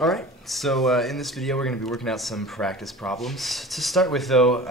Alright, so in this video we're going to be working out some practice problems. To start with though,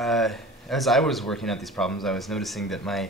as I was working out these problems I was noticing that I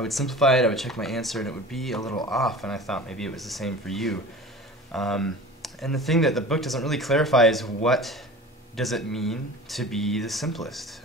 would simplify it, I would check my answer, and it would be a little off, and I thought maybe it was the same for you. And the thing that the book doesn't really clarify is what does it mean to be the simplest?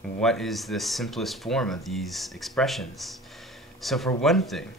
What is the simplest form of these expressions? So for one thing,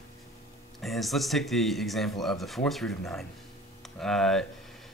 let's take the example of the fourth root of 9.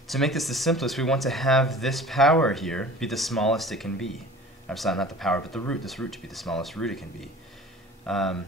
To make this the simplest, we want to have this power here be the smallest it can be. I'm sorry, not the power, but the root, this root to be the smallest root it can be. And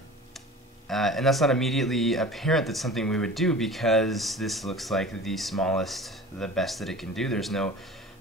that's not immediately apparent that's something we would do because this looks like the smallest, the best that it can do. There's no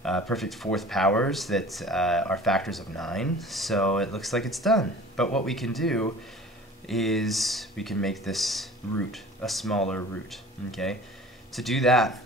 perfect fourth powers that are factors of 9, so it looks like it's done. But what we can do is we can make this root a smaller root. Okay? To do that,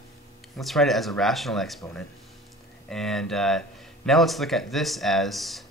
let's write it as a rational exponent. And now let's look at this as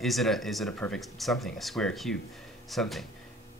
is it a perfect something, a square, cube, something?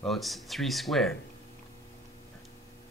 Well, it's 3 squared.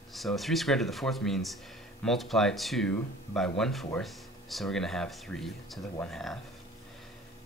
So 3 squared to the fourth means multiply 2 by 1/4. So we're going to have 3 to the 1/2.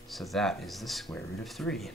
So that is the square root of 3.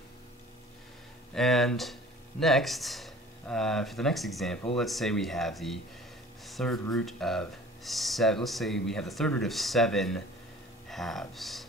And next, for the next example, let's say we have the third root of 7. Let's say we have the third root of 7 halves.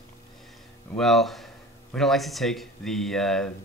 Well, we don't like to take the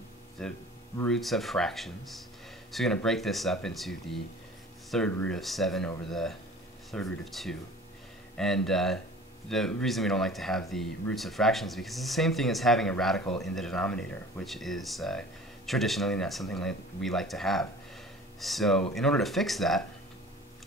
roots of fractions, so we're going to break this up into the third root of 7 over the third root of 2. And the reason we don't like to have the roots of fractions is because it's the same thing as having a radical in the denominator, which is traditionally not something we like to have. So in order to fix that,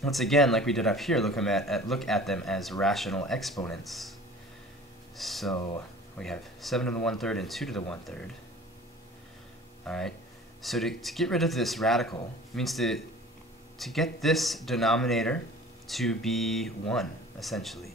once again, like we did up here, look at them as rational exponents. So we have 7 to the 1/3 and 2 to the 1/3. Alright, so to get rid of this radical means to get this denominator to be 1, essentially.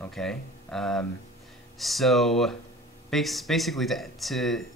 Okay, so basically to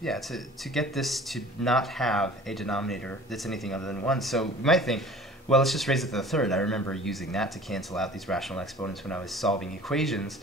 get this to not have a denominator that's anything other than 1. So you might think, well, let's just raise it to the third. I remember using that to cancel out these rational exponents when I was solving equations.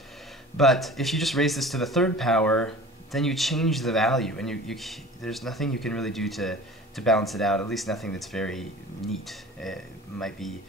But if you just raise this to the third power, then you change the value, and there's nothing you can really do to balance it out, at least nothing that's very neat. It might be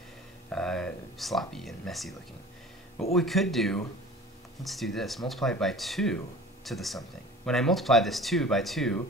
sloppy and messy looking. But what we could do, let's do this, multiply it by 2 to the something. When I multiply this 2 by 2,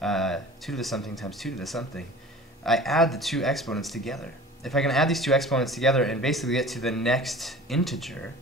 2 to the something times 2 to the something, I add the two exponents together. If I can add these two exponents together and basically get to the next integer,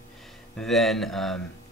then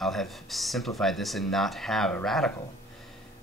I'll have simplified this and not have a radical.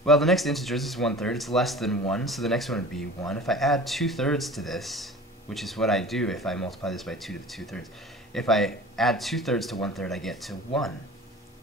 Well, the next integer is 1/3. It's less than 1, so the next one would be 1. If I add 2/3 to this, which is what I do if I multiply this by 2 to the 2/3, if I add 2/3 to 1/3, I get to 1.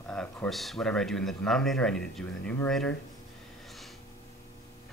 Of course, whatever I do in the denominator, I need to do in the numerator.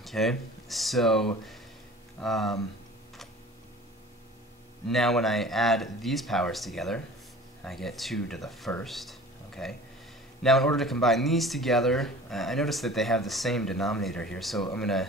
Okay, so now when I add these powers together, I get 2 to the first. Okay. Now in order to combine these together, I notice that they have the same denominator here, so I'm going to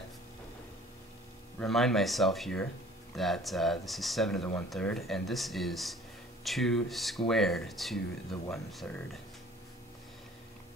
remind myself here that this is 7 to the 1/3, and this is 2 squared to the 1/3.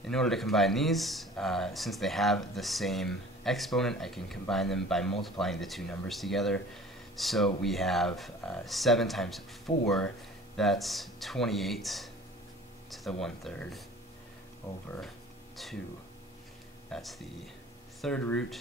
In order to combine these, since they have the same exponent, I can combine them by multiplying the two numbers together. So we have 7 times 4, that's 28 to the 1/3 over 2. That's the third root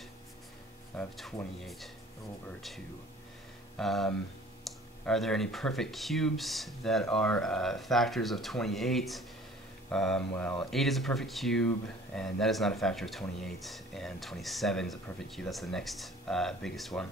of 28 over 2. Are there any perfect cubes that are factors of 28? Well, 8 is a perfect cube, and that is not a factor of 28, and 27 is a perfect cube. That's the next biggest one,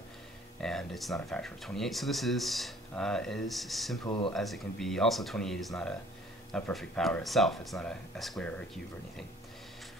and it's not a factor of 28. So this is as simple as it can be. Also, 28 is not a perfect power itself. It's not a square or a cube or anything.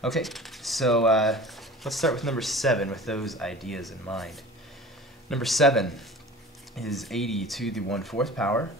Okay, so let's start with number 7 with those ideas in mind. Number 7 is 80 to the 1/4 power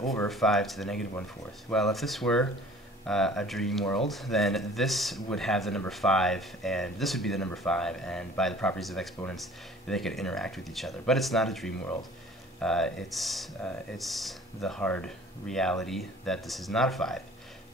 over 5 to the negative 1/4. Well, if this were a dream world, then this would have the number 5, and this would be the number 5, and by the properties of exponents, they could interact with each other. But it's not a dream world. it's the hard reality that this is not a 5.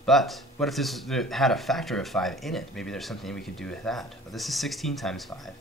But what if this had a factor of 5 in it? Maybe there's something we could do with that. But this is 16 times 5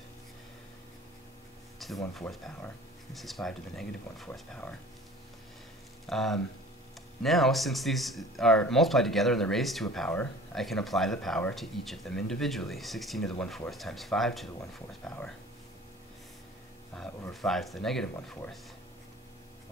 to the 1/4 power. This is 5 to the negative 1/4 power. Now, since these are multiplied together and they're raised to a power, I can apply the power to each of them individually. 16 to the 1/4 times 5 to the 1/4 power over 5 to the negative 1/4.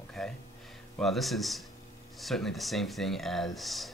Okay? Well, this is certainly the same thing as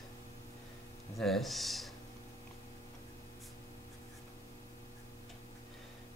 this.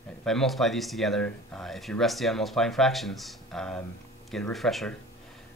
Right, if I multiply these together, if you're rusty on multiplying fractions, get a refresher.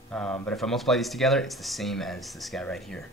But if I multiply these together, it's the same as this guy right here.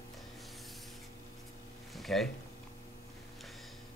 Okay?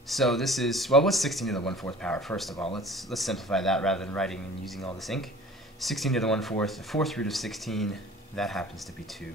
So this is, well, what's 16 to the 1/4 power? First of all, let's simplify that rather than writing and using all this ink. 16 to the 1/4, the 4th root of 16, that happens to be 2.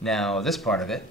Now, this part of it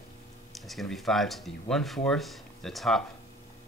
is going to be 5 to the 1/4, the top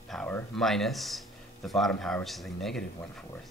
power, minus the bottom power, which is a negative 1/4.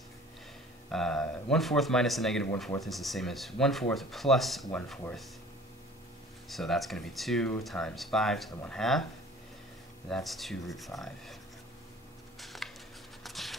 1/4 minus a negative 1/4 is the same as 1/4 plus 1/4. So that's going to be 2 times 5 to the 1/2. That's 2 root 5.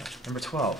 Okay, number 12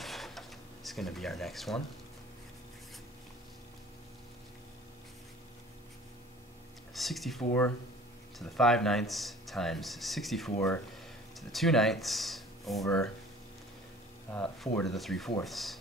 is going to be our next one. (64 to the 5/9 times 64 to the 2/9 over 4 to the 3/4.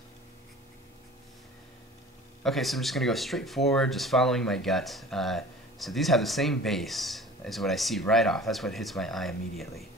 Okay, so I'm just going to go straight forward, just following my gut. So these have the same base as what I see right off. That's what hits my eye immediately.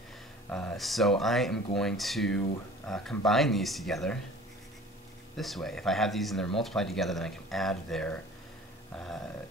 So I am going to combine these together this way. If I have these and they're multiplied together, then I can add their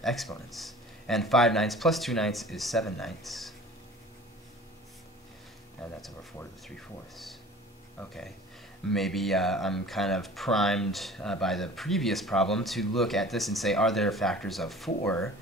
exponents. And 5/9 plus 2/9 is 7/9. And that's over 4 to the 3/4. Okay. Maybe I'm kind of primed by the previous problem to look at this and say, are there factors of 4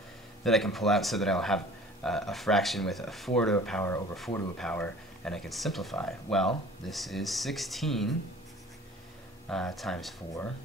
that I can pull out so that I'll have a fraction with a 4 to a power over 4 to a power, and I can simplify? Well, this is 16 times 4.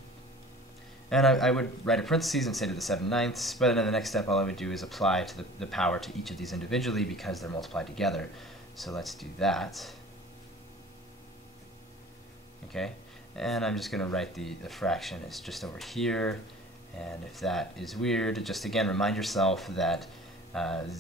And I would write a parentheses and say to the 7/9, but then the next step all I would do is apply to the power to each of these individually because they're multiplied together. So let's do that. Okay, and I'm just going to write the fraction is just over here, and if that is weird, just again remind yourself that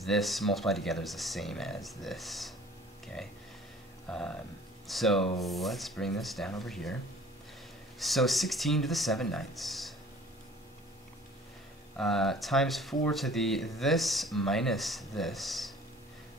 this multiplied together is the same as this. Okay, so let's bring this down over here. So 16 to the 7/9 times 4 to the this minus this.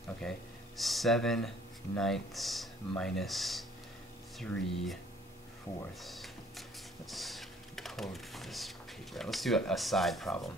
Okay, 7/9 minus 3/4. Let's pull this paper out. Let's do a side problem.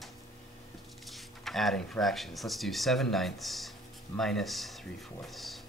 Adding fractions. Let's do 7/9 minus 3/4.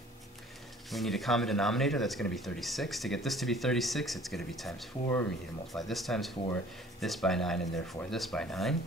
We need a common denominator. That's going to be 36. To get this to be 36, it's going to be times 4. We need to multiply this times 4, this by 9, and therefore this by 9.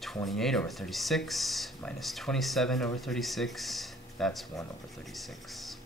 28 over 36 minus 27 over 36. That's 1 over 36.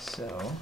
So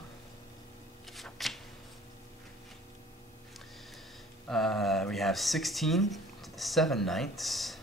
we have 16 to the 7/9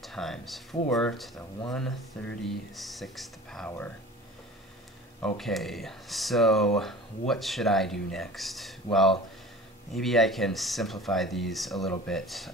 times 4 to the 1/36th power. Okay, so what should I do next? Well, maybe I can simplify these a little bit.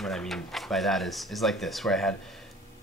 What I mean by that is like this, where I had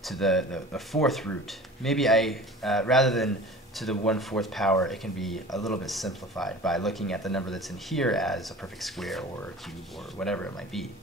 to the 4th root. Maybe I, rather than to the 1/4 power, it can be a little bit simplified by looking at the number that's in here as a perfect square or a cube or whatever it might be.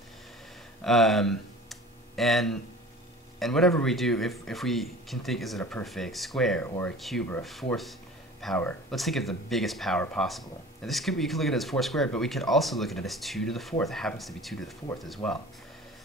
And whatever we do, if we can think, is it a perfect square or a cube or a 4th power, let's think of the biggest power possible. Now this could, we could look at it as 4 squared, but we could also look at it as 2 to the 4th. It happens to be 2 to the 4th as well.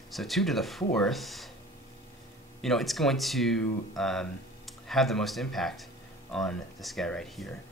So 2 to the 4th, you know, it's going to have the most impact on this guy right here.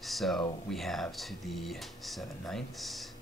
So we have to the 7/9,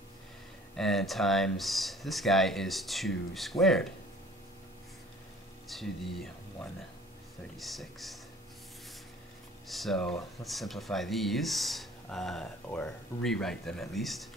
and times this guy is 2 squared to the 1/36th. So let's simplify these, or rewrite them at least.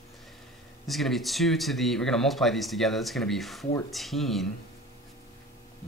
This is going to be 2 to the, we're going to multiply these together, that's going to be 14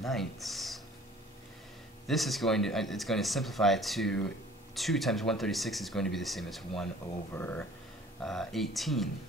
ninths. This is going to, it's going to simplify to 2 times 136 is going to be the same as 1 over 18.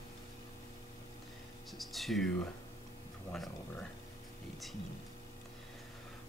This is 2 1 over 18.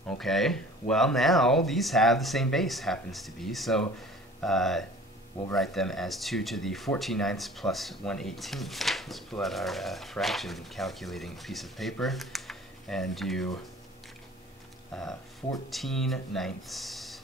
Okay, well now these have the same base, happens to be, so we'll write them as 2 to the 14 ninths plus 1/18. Let's pull out our fraction calculating piece of paper and do 14 ninths,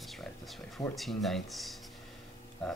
let's write it this way, 14 ninths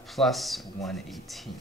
plus 1/18.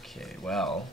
Okay, well,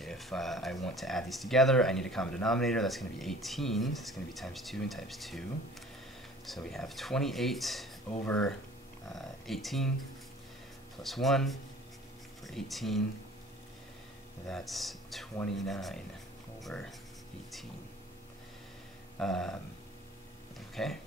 if I want to add these together, I need a common denominator. That's going to be 18. So it's going to be times 2 and times 2. So we have 28 over 18 plus 1 for 18. That's 29 over 18. Okay.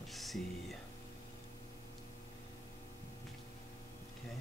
Let's see. Okay.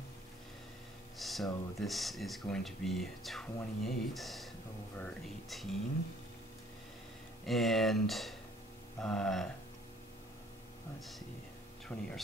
So this is going to be 28 over 18. And let's see, 29.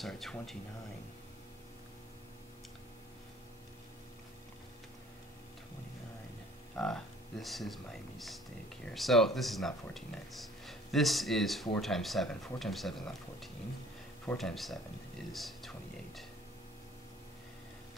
This is my mistake here. So this is not 14 ninths. This is 4 times 7. 4 times 7 is not 14. 4 times 7 is 28.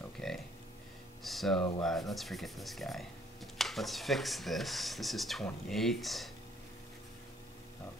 Okay, so let's forget this guy. Let's fix this. This is 28.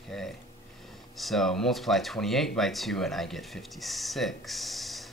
Okay, so multiply 28 by 2 and I get 56.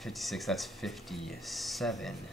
56, that's 57.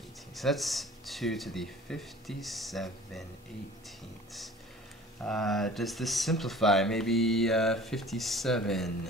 18. So that's 2 to the 57/18. Does this simplify? Maybe 57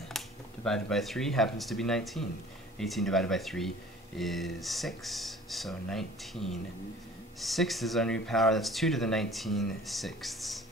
divided by 3 happens to be 19. 18 divided by 3 is 6. So 19 sixths is our new power. That's 2 to the 19 sixths.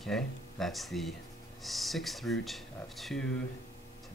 Okay, that's the 6th root of 2 to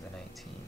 the 19.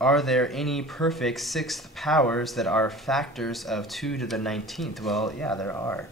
Are there any perfect 6th powers that are factors of 2 to the 19th? Well, yeah, there are.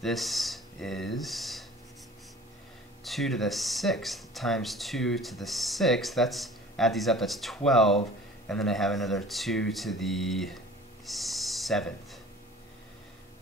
This is 2 to the 6th times 2 to the 6th. That's, add these up, that's 12. And then I have another 2 to the 7th.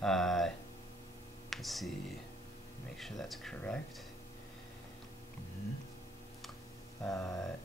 Let's see, make sure that's correct. Let's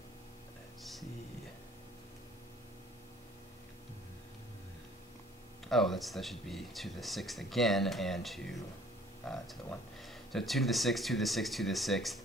see. Oh, that should be 2 to the 6th again, and to the 1. So 2 to the 6th, 2 to the 6th, 2 to the 6th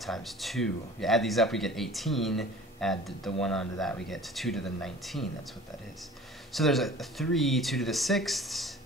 times 2. You add these up, we get 18. Add the 1 onto that, we get 2 to the 19. That's what that is. So there's a 3, 2 to the 6th.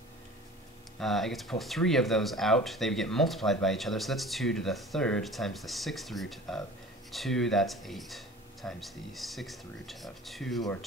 I get to pull 3 of those out. They get multiplied by each other. So that's 2 to the 3rd times the 6th root of 2. That's 8 times the 6th root of 2, or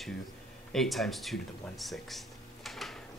8 times 2 to the 1/6.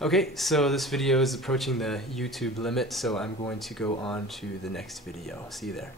Okay, so this video is approaching the YouTube limit, so I'm going to go on to the next video. See you there.